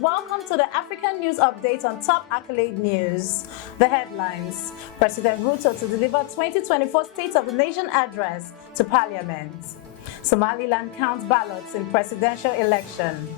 welcome to the African News Update on Top Accolade News. The headlines: President Ruto to deliver 2024 State of the Nation address to Parliament. Somaliland counts ballots in presidential election.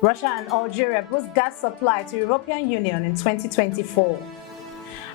Russia and Algeria boost gas supply to European Union in 2024.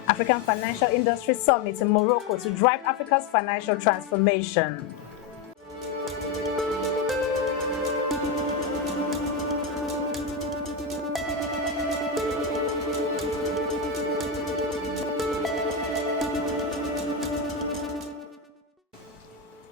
African Financial Industry Summit in Morocco to drive Africa's financial transformation.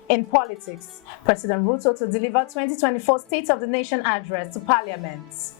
In politics, President Ruto to deliver 2024 State of the Nation address to Parliament.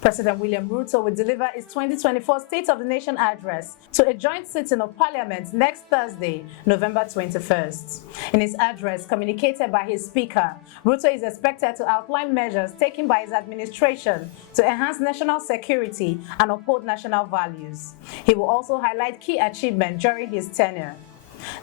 President William Ruto will deliver his 2024 State of the Nation address to a joint sitting of Parliament next Thursday, November 21st. In his address, communicated by his speaker, Ruto is expected to outline measures taken by his administration to enhance national security and uphold national values. He will also highlight key achievements during his tenure.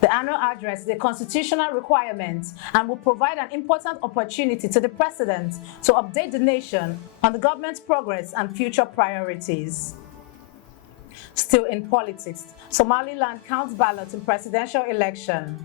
The annual address is a constitutional requirement and will provide an important opportunity to the President to update the nation on the government's progress and future priorities. Still in politics, Somaliland counts ballots in presidential election.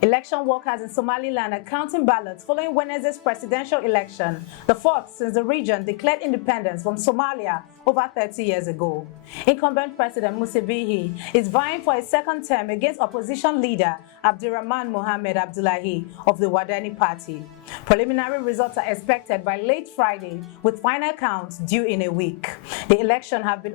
Election workers in Somaliland are counting ballots following Wednesday's presidential election, the fourth since the region declared independence from Somalia over 30 years ago. Incumbent President Museveni is vying for a second term against opposition leader Abdurrahman Mohamed Abdullahi of the Wadani Party. Preliminary results are expected by late Friday, with final counts due in a week. The election has been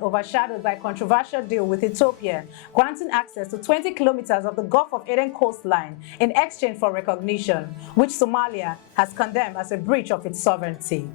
overshadowed by a controversial deal with Ethiopia, granting access to 20 kilometers of the Gulf of Aden coastline in exchange for recognition, which Somalia has condemned as a breach of its sovereignty.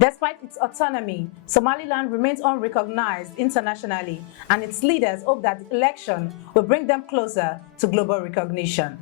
Despite its autonomy, Somaliland remains unrecognized internationally, and its leaders hope that the election will bring them closer to global recognition.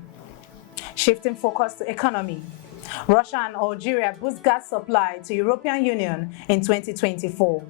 Shifting focus to economy, Russia and Algeria boost gas supply to European Union in 2024.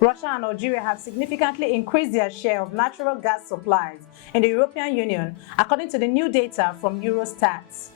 Russia and Algeria have significantly increased their share of natural gas supplies in the European Union, according to the new data from Eurostat.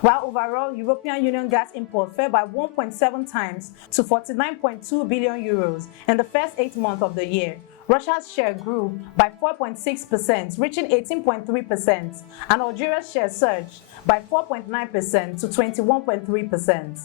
While overall European Union gas import fell by 1.7 times to 49.2 billion euros in the first 8 months of the year, Russia's share grew by 4.6%, reaching 18.3%, and Algeria's share surged by 4.9% to 21.3%.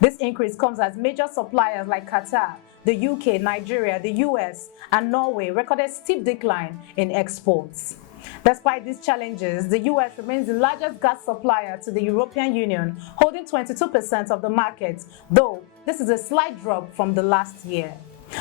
This increase comes as major suppliers like Qatar, the UK, Nigeria, the US, and Norway recorded steep decline in exports. Despite these challenges, the US remains the largest gas supplier to the European Union, holding 22% of the market, though this is a slight drop from the last year.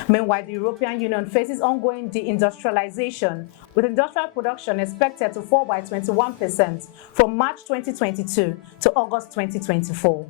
Meanwhile, the European Union faces ongoing deindustrialization, with industrial production expected to fall by 21% from March 2022 to August 2024.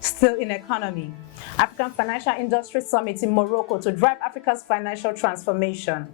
Still in economy, African Financial Industry Summit in Morocco to drive Africa's financial transformation.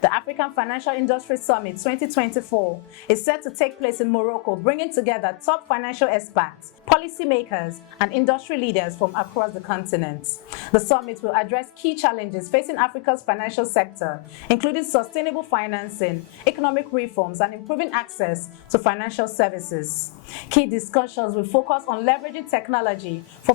The African Financial Industry Summit 2024 is set to take place in Morocco, bringing together top financial experts, policymakers, and industry leaders from across the continent. The summit will address key challenges facing Africa's financial sector, including sustainable financing, economic reforms, and improving access to financial services. Key discussions will focus on leveraging technology for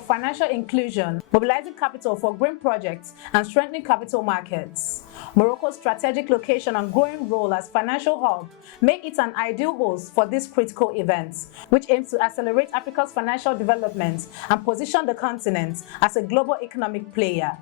financial inclusion, mobilizing capital for green projects, and strengthening capital markets. Morocco's strategic location and growing role as financial hub make it an ideal host for this critical event, which aims to accelerate Africa's financial development and position the continent as a global economic player.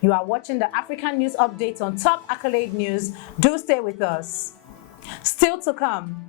You are watching the African News Update on Top Accolade News. Do stay with us. Still to come.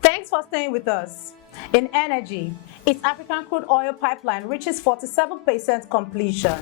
Thanks for staying with us. In energy, East African crude oil pipeline reaches 47% completion.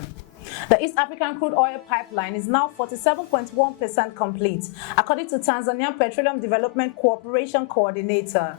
The East African crude oil pipeline is now 47.1% complete, according to Tanzanian Petroleum Development Corporation coordinator.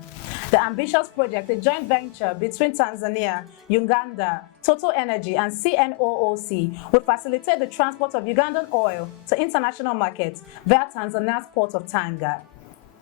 The ambitious project, a joint venture between Tanzania, Uganda, Total Energy, and CNOOC, will facilitate the transport of Ugandan oil to international markets via Tanzania's port of Tanga.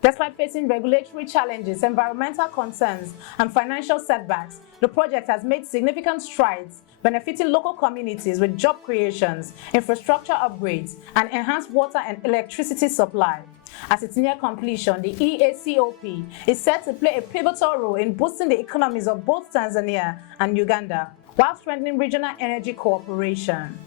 Despite facing regulatory challenges, environmental concerns, and financial setbacks, the project has made significant strides, benefiting local communities with job creations, infrastructure upgrades, and enhanced water and electricity supply. As it's near completion, the EACOP is set to play a pivotal role in boosting the economies of both Tanzania and Uganda, while strengthening regional energy cooperation.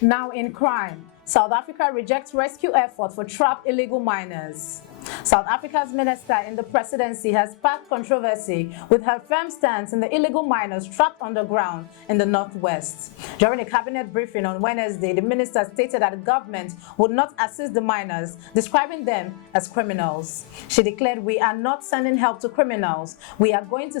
Now in crime, South Africa rejects rescue effort for trapped illegal miners. South Africa's minister in the presidency has sparked controversy with her firm stance in the illegal miners trapped underground in the northwest. During a cabinet briefing on Wednesday, the minister stated that the government would not assist the miners, describing them as criminals. She declared, "We are not sending help to criminals. We are going to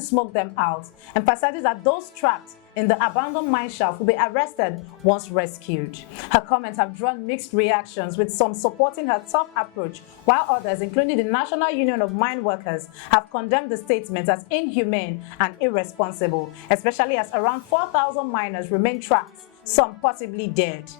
smoke them out," emphasizing that those trapped in the abandoned mine shaft will be arrested once rescued. Her comments have drawn mixed reactions, with some supporting her tough approach, while others, including the National Union of Mine Workers, have condemned the statement as inhumane and irresponsible, especially as around 4,000 miners remain trapped, some possibly dead.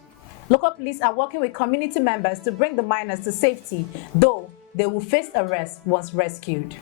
Local police are working with community members to bring the miners to safety, though they will face arrest once rescued.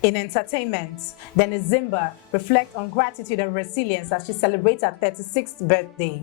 In entertainment, Dennis Zimba reflects on gratitude and resilience as she celebrates her 36th birthday.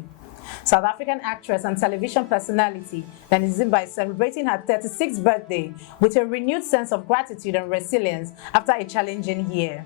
South African actress and television personality Dennis Zimba is celebrating her 36th birthday with a renewed sense of gratitude and resilience after a challenging year.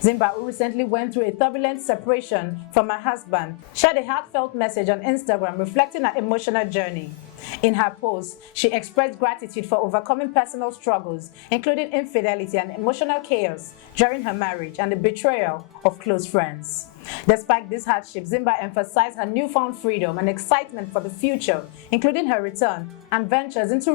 Zimba, who recently went through a turbulent separation from her husband, shared a heartfelt message on Instagram reflecting her emotional journey. In her post, she expressed gratitude for overcoming personal struggles, including infidelity and emotional chaos during her marriage and the betrayal of close friends. Despite these hardships, Zimba emphasized her newfound freedom and excitement for the future, including her return and ventures into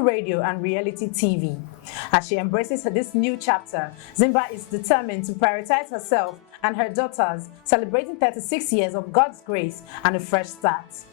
radio and reality TV. As she embraces this new chapter, Zimba is determined to prioritize herself and her daughters, celebrating 36 years of God's grace and a fresh start.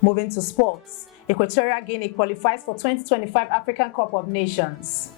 Moving to sports, Equatorial Guinea qualifies for 2025 African Cup of Nations.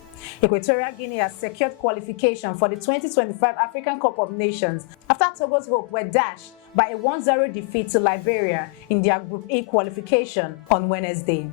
Equatorial Guinea has secured qualification for the 2025 African Cup of Nations after Togo's hopes were dashed by a 1-0 defeat to Liberia in their Group E qualification on Wednesday.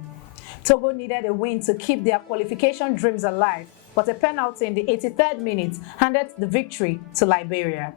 Togo needed a win to keep their qualification dreams alive, but a penalty in the 83rd minute handed the victory to Liberia.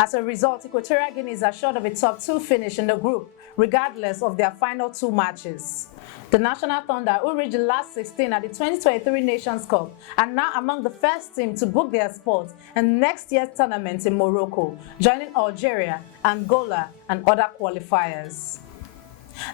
As a result, Equatorial Guinea is assured of a top 2 finish in the group, regardless of their final 2 matches. The National Thunder, who reached the last 16 at the 2023 Nations Cup, are now among the first team to book their spot in next year's tournament in Morocco, joining Algeria, Angola, and other qualifiers.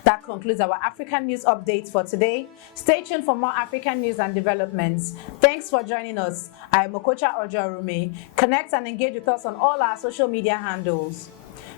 That concludes our African news update for today. Stay tuned for more African news and developments. Thanks for joining us. I am Okocha Ojorume. Connect and engage with us on all our social media handles.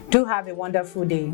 Do have a wonderful day.